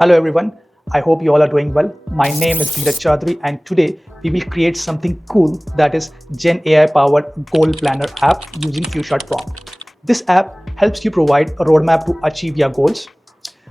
Hello everyone, I hope you all are doing well. My name is Dheeraj and today we will create something cool that is Gen AI powered goal planner app using FewShot prompt. This app helps you provide a roadmap to achieve your goals.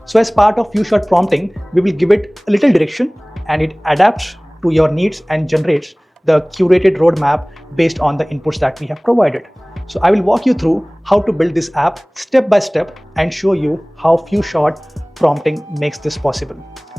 So as part of FewShot prompting, we will give it a little direction and it adapts to your needs and generates the curated roadmap based on the inputs that we have provided. So I will walk you through how to build this app step by step and show you how FewShot prompting makes this possible.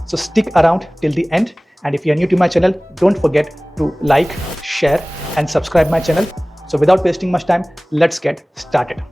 So stick around till the end, and if you are new to my channel, don't forget to like, share and subscribe my channel. So without wasting much time, let's get started.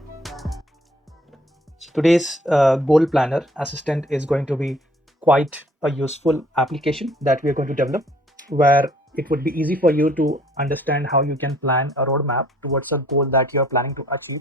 So today's goal planner assistant is going to be quite a useful application that we are going to develop, where it would be easy for you to understand how you can plan a roadmap towards a goal that you're planning to achieve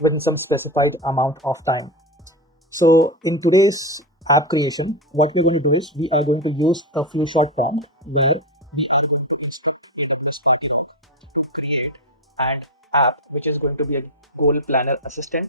within some specified amount of time. So in today's app creation, what we're going to do is we are going to use a few short prompt where we are going to instruct AWS PartyRock to create an app which is going to be a goal planner assistant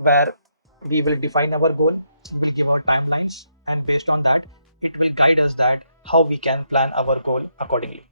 where we will define our goal, we'll give our timelines, and based on that, it will guide us that how we can plan our goal accordingly.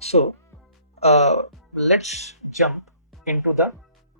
So uh, let's jump into the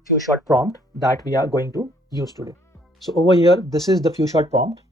few short prompt that we are going to use today. So over here, this is the few short prompt.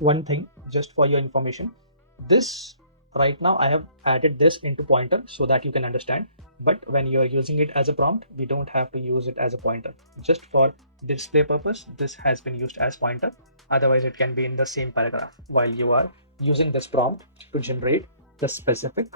One thing just for your information, this right now I have added this into pointer so that you can understand, but when you are using it as a prompt, we don't have to use it as a pointer. Just for display purpose, this has been used as pointer. Otherwise it can be in the same paragraph while you are using this prompt to generate the specific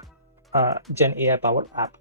Gen AI powered app.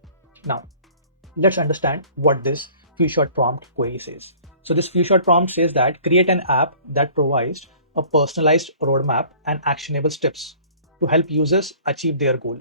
Now let's understand what this few short prompt query says. So this few short prompt says that create an app that provides a personalized roadmap and actionable steps to help users achieve their goal.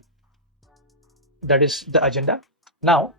That is the agenda. Now,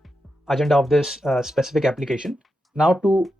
agenda of this specific application. Now to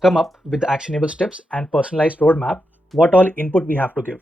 come up with the actionable steps and personalized roadmap, what all input we have to give.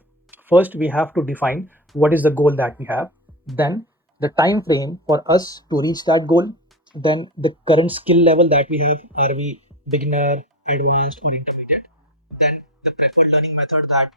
First, we have to define what is the goal that we have, then the time frame for us to reach that goal, then the current skill level that we have, are we beginner, advanced or intermediate, then the preferred learning method that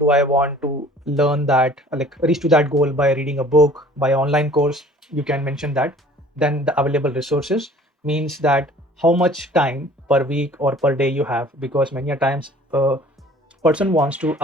do I want to learn that, like reach to that goal by reading a book, by online course, you can mention that. Then the available resources means that how much time per week or per day you have, because many a times a person wants to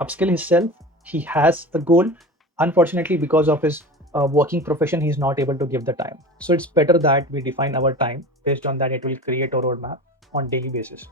upskill himself, he has a goal, unfortunately because of his working profession he's not able to give the time. So it's better that we define our time. Based on that, it will create a roadmap on daily basis.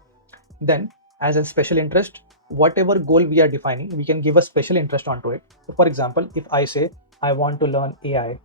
Then as a special interest, whatever goal we are defining, we can give a special interest onto it. So for example, if I say I want to learn AI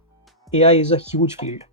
is a huge field.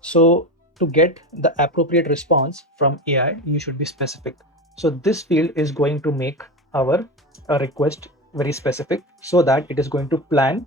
So to get the appropriate response from AI, you should be specific. So this field is going to make our request very specific so that it is going to plan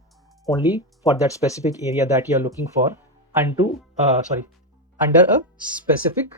only for that specific area that you're looking for, under a specific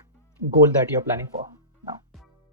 goal that you're planning for. Now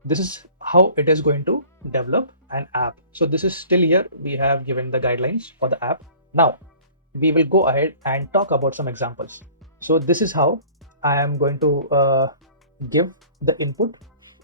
this is how it is going to develop an app. So this is still here, we have given the guidelines for the app. Now we will go ahead and talk about some examples. So this is how I am going to give the input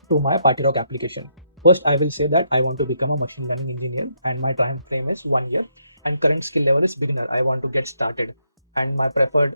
to my PartyRock application. First, I will say that I want to become a machine learning engineer and my time frame is 1 year and current skill level is beginner. I want to get started and my preferred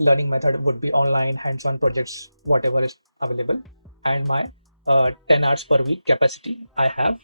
learning method would be online hands-on projects, whatever is available, and my 10 hours per week capacity I have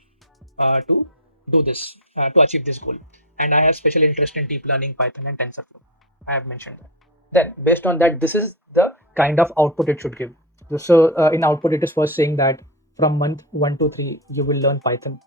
to do this, to achieve this goal. And I have special interest in deep learning, Python and TensorFlow. I have mentioned that. Then based on that, this is the kind of output it should give. So in output, it is first saying that from month 1 to 3, you will learn Python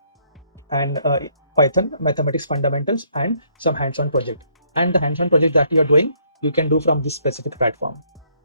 and Python, mathematics fundamentals, and some hands-on project. And the hands-on project that you are doing, you can do from this specific platform.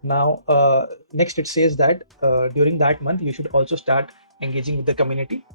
Now, next it says that during that month, you should also start engaging with the community,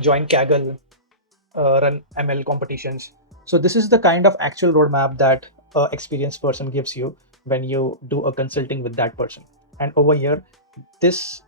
join Kaggle, run ML competitions. So this is the kind of actual roadmap that a experienced person gives you when you do a consulting with that person. And over here, this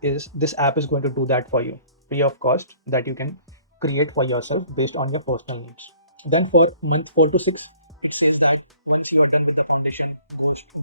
app is going to do that for you free of cost, that you can create for yourself based on your personal needs. Then for month 4 to 6, it says that once you are done with the foundation,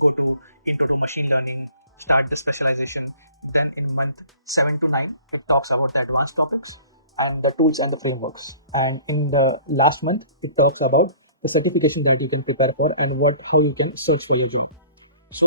go to into to machine learning, start the specialization. Then in month 7 to 9, it talks about the advanced topics. and the tools and the frameworks. And in the last month, it talks about the certification that you can prepare for and how you can search for your job. So,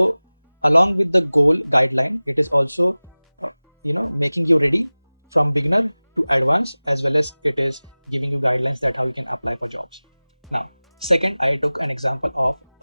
along with the goal guideline, it is also making you ready from beginner to advanced, as well as it is giving you guidelines that how you can apply for jobs. Now, second, I took an example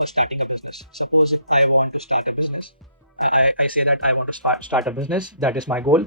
of starting a business. Suppose if I want to start a business, I say that I want to start a business. That is my goal,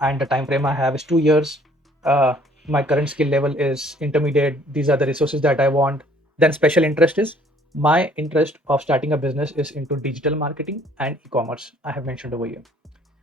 and the time frame I have is 2 years. My current skill level is intermediate. These are the resources that I want. Then special interest is my interest of starting a business is into digital marketing and e-commerce. I have mentioned over here,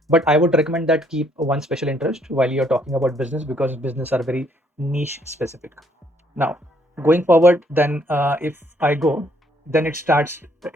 but I would recommend that keep one special interest while you're talking about business, because business are very niche specific. Now, going forward, then if I go, then it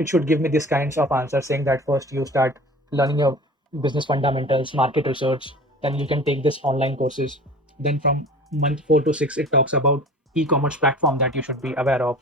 should give me this kinds of answers saying that first you start learning your business fundamentals, market research, then you can take this online courses. Then from month 4 to 6, it talks about e-commerce platform that you should be aware of,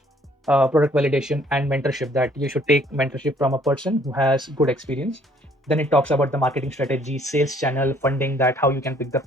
product validation and mentorship, that you should take mentorship from a person who has good experience. Then it talks about the marketing strategy, sales channel, funding, that how you can pick the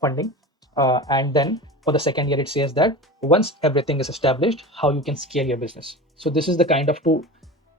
funding. And then for the second year, it says that once everything is established, how you can scale your business. So this is the kind of two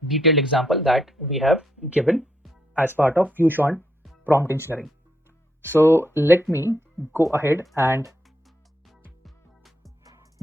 detailed example that we have given as part of Fusion prompt engineering. So let me go ahead and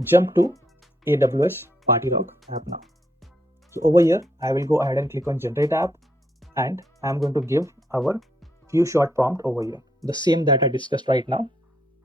jump to AWS PartyRock app now. So over here, I will go ahead and click on generate app, and I'm going to give our few short prompt over here, the same that I discussed right now.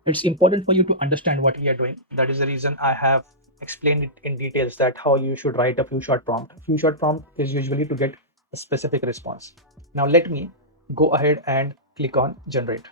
It's important for you to understand what we are doing. That is the reason I have explained it in details, that how you should write a few short prompt. Few short prompt is usually to get a specific response. Now let me go ahead and click on generate.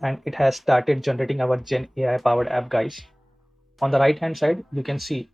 And it has started generating our Gen AI powered app, guys. On the right hand side, you can see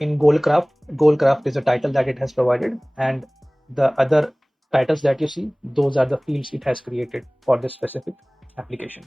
in Goalcraft is a title that it has provided, and the other titles that you see, those are the fields it has created for this specific application.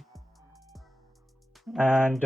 And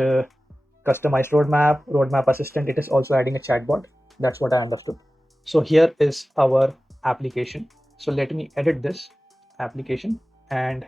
customized roadmap assistant, it is also adding a chatbot. That's what I understood. So here is our application. So let me edit this application and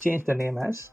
change the name as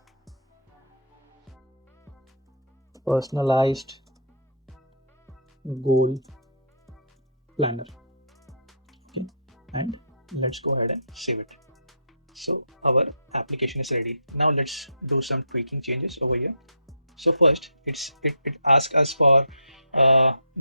personalized goal planner. Okay, and let's go ahead and save it. So our application is ready. Now let's do some tweaking changes over here. So first, it asks us for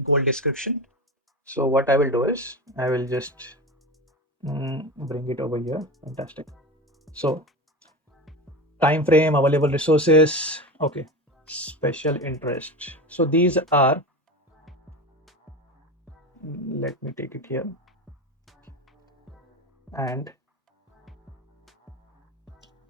goal description. So what I will do is I will just bring it over here. Fantastic. So time frame, available resources. Okay, special interest. So these are, let me take it here, and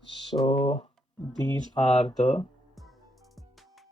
so these are the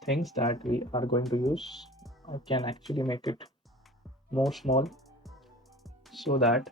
things that we are going to use. I can actually make it more small so that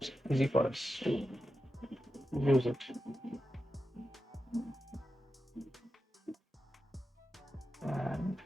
it's easy for us to use it. And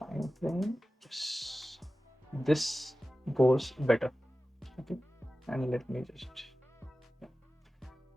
time frame, yes, this goes better. Okay, and let me just,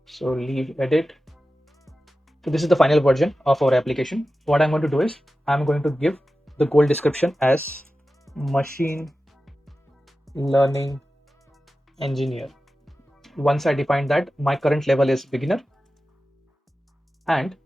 so leave edit. So this is the final version of our application. What I'm going to do is I'm going to give the goal description as machine learning engineer. Once I define that, my current level is beginner, and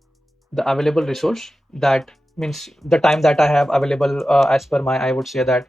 the available resource, that means the time that I have available, as per my, I would say that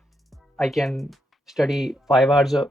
I can study 5 hours a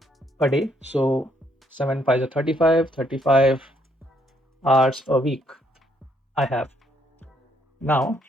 day. So 7 5 is 35 hours a week I have. Now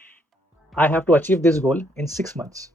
I have to achieve this goal in 6 months.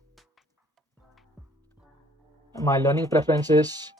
My learning preferences,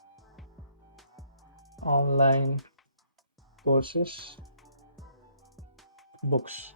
online courses, books,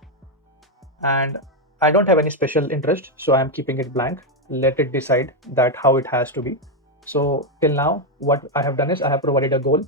and I don't have any special interest, so I'm keeping it blank. Let it decide that how it has to be. So till now, what I have done is I have provided a goal,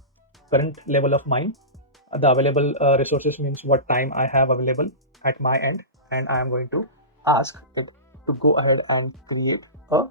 current level of mine, the available resources means what time I have available at my end, and I am going to ask it to go ahead and create a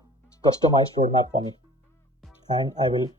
customized roadmap for me, and I will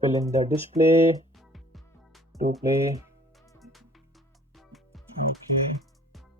pull in the display to play. Okay,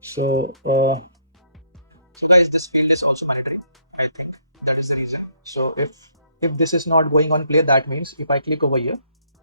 so so guys, this field is also mandatory. I think that is the reason. So if this is not going on play, that means if I click over here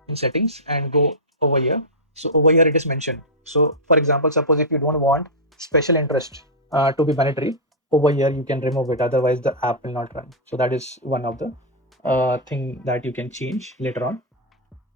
in settings and go over here, so over here it is mentioned. So for example, suppose if you don't want special interest to be mandatory, over here you can remove it. Otherwise, the app will not run. So that is one of the thing that you can change later on.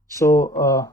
So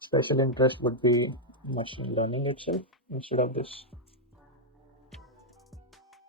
special interest would be machine learning itself instead of this.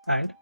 And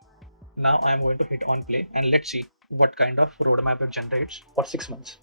now I'm going to hit on play and let's see what kind of roadmap it generates for 6 months.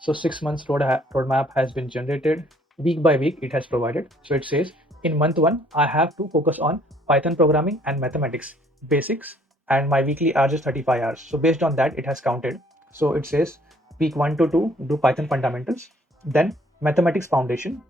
So 6 months roadmap has been generated. Week by week it has provided. So it says in month 1 I have to focus on Python programming and mathematics basics, and my weekly hours is 35 hours. So based on that it has counted. So it says week 1 to 2 do Python fundamentals, then mathematics foundation.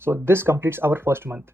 So this completes our first month,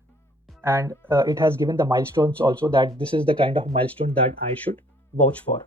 and it has given the milestones also, that this is the kind of milestone that I should vouch for.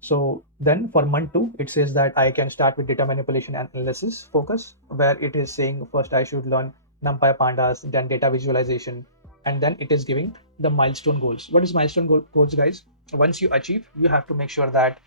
So then for month 2, it says that I can start with data manipulation and analysis focus, where it is saying first I should learn NumPy pandas, then data visualization, and then it is giving the milestone goals. What is milestone goals, guys? Once you achieve, you have to make sure that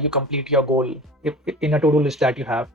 you complete your goal in a to-do list that you have.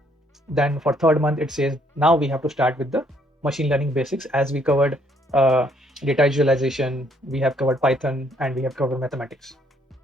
Then for third month, it says now we have to start with the machine learning basics, as we covered data visualization, we have covered Python, and we have covered mathematics,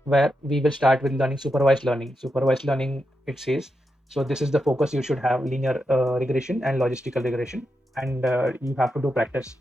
where we will start with learning supervised learning. Supervised learning, it says, so this is the focus you should have: linear regression and logistical regression, and you have to do practice.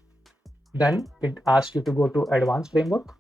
Then it asks you to go to advanced framework.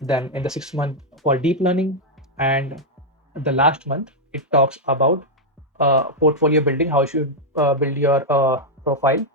Then in the 6th month for deep learning, and the last month it talks about portfolio building, how you should build your profile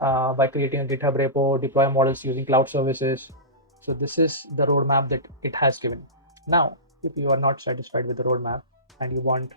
by creating a GitHub repo, deploy models using cloud services. So this is the roadmap that it has given. Now, if you are not satisfied with the roadmap and you want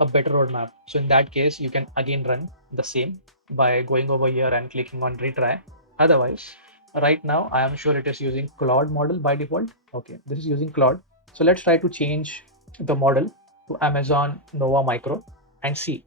a better roadmap, so in that case, you can again run the same by going over here and clicking on retry. Otherwise, right now, I am sure it is using Claude model by default. Okay, this is using Claude. So let's try to change the model to Amazon Nova Micro and see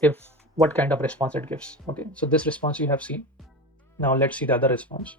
if what kind of response it gives. Okay, so this response you have seen. Now let's see the other response.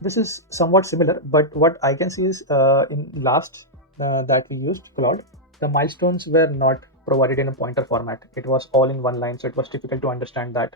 This is somewhat similar, but what I can see is in last that we used Claude, the milestones were not provided in a pointer format. It was all in one line, so it was difficult to understand that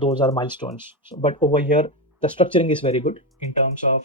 those are milestones. So, but over here, the structuring is very good in terms of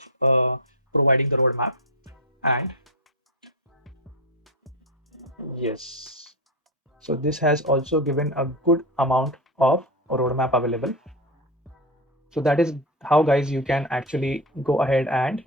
providing the roadmap. And yes, so this has also given a good amount of roadmap available. So that is how, guys, you can actually go ahead and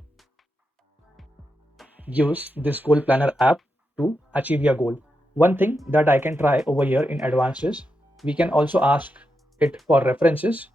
use this goal planner app to achieve your goal. One thing that I can try over here in advanced is we can also ask it for references,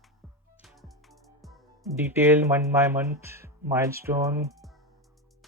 detailed month by month milestone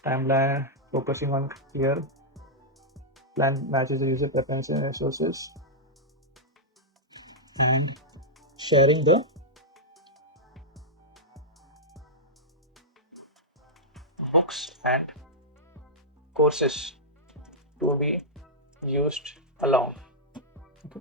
timeline, focusing on clear plan matches the user preferences and resources, and sharing the books and courses to be used along. Okay.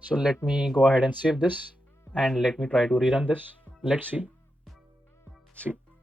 So let me go ahead and save this and let me try to rerun this. Let's see.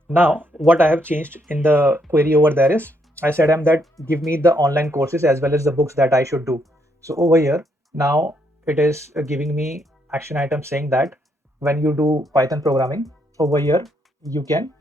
Now what I have changed in the query over there is I said that give me the online courses as well as the books that I should do. So over here now it is giving me action item saying that when you do Python programming over here, you can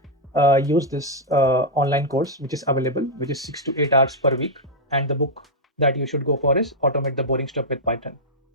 use this online course which is available, which is 6 to 8 hours per week, and the book that you should go for is Automate the Boring Stuff with Python.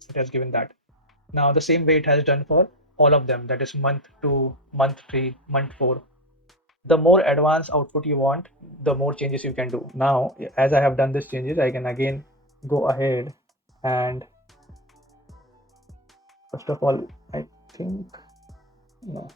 It has given that. Now the same way it has done for all of them, that is month 2, month 3, month 4. The more advanced output you want, the more changes you can do. Now, as I have done these changes, I can again go ahead and first of all, I think no,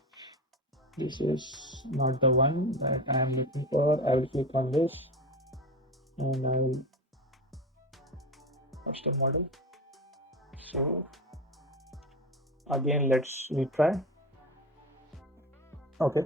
this is not the one that I am looking for. I will click on this and I will custom model. So again, let's retry. Okay,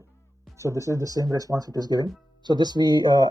so this is the same response it is giving. So this we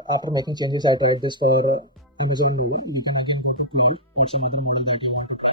after making changes, I tried this for Amazon model. You can again go to cloud or some other model that you want to try.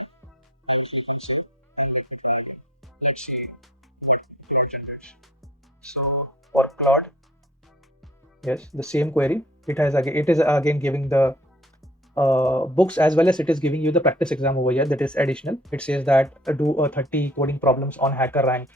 Let's see what it generates. So for Claude, yes, the same query. It is again giving the books as well as it is giving you the practice exam over here. That is additional. It says that do 30 coding problems on hacker rank.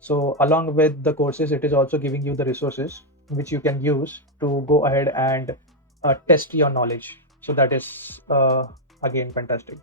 So along with the courses, it is also giving you the resources which you can use to go ahead and test your knowledge. So that is again fantastic.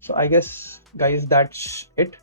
So I guess guys, that's it.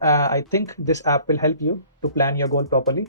I think this app will help you to plan your goal properly,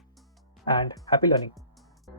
and happy learning.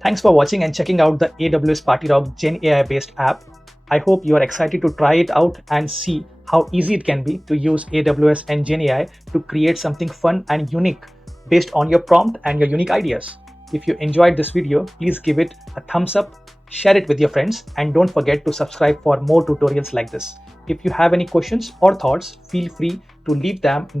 Thanks for watching and checking out the AWS PartyRock Gen AI based app. I hope you are excited to try it out and see how easy it can be to use AWS and Gen AI to create something fun and unique based on your prompt and your unique ideas. If you enjoyed this video, please give it a thumbs up, share it with your friends, and don't forget to subscribe for more tutorials like this. If you have any questions or thoughts, feel free to leave them in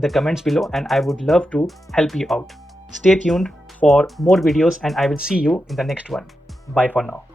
the comments below and I would love to help you out. Stay tuned for more videos and I will see you in the next one. Bye for now.